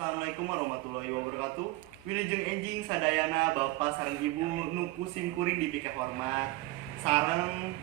Assalamualaikum warahmatullahi wabarakatuh. Wilujeng enjing sadayana bapak sareng ibu nu pusim kuring dipikir hormat sareng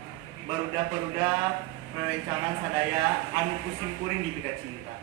barudak-barudak rerencangan sadaya anu pusim kuring dipikir cinta.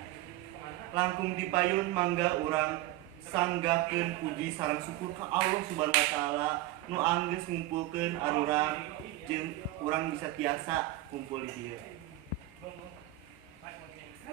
Langkung dipayun mangga urang sanggakeun puji sareng syukur ka Allah Subhanahu wa taala nu anggeus ngumpulkeun arurang jeung urang bisa tiasa kumpul di dieu.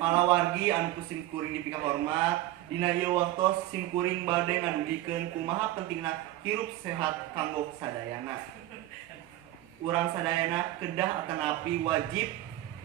Palawargi anu pusim kuring dipikir hormat dina ieu waktos simkuring bade ngadugikeun kumaha pentingna hirup sehat kanggo sadayana. Urang sadayana kedah atanapi wajib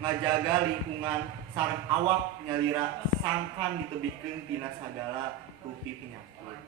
ngajaga lingkungan sareng awak nyalira sangkan ditebihkeun tina sagala rupi penyakit.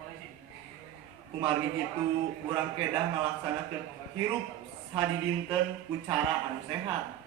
Kumargi kitu urang kedah ngalaksanakeun hirup sadidinten ku cara anu sehat.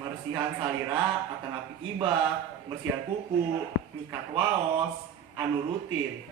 Mersihan salira atanapi ibak, mersihan kuku, nyikat waos, anu rutin.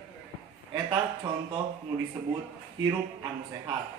Eta contoh nu disebut hirup anu sehat.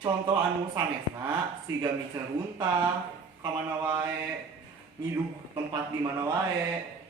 Contoh anu sanesna siga micen runtah kamana wae, ngiduh tempat di mana wae.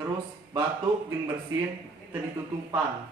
Terus batuk jeung bersin teu ditutupan.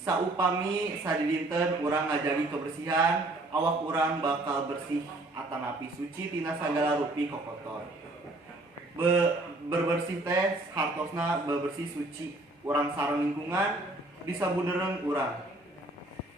Saupami sadidinten urang ngajagi kebersihan, awak urang bakal bersih atanapi suci tina sagala rupi kokotor. Berbersih teh hartosna bebersih suci urang sareng lingkungan disabudeureng urang.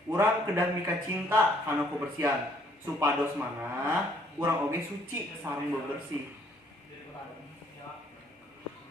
Urang kedah mika cinta kana kebersihan supados mana urang oge suci sareng bebersih.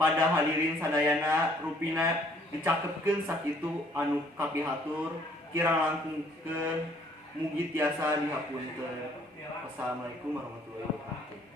Pada hadirin sadayana rupina dicakepkeun sakitu anu kapihatur kirang langkungkeun mugi tiasa dihapunten. Wassalamualaikum warahmatullahi wabarakatuh.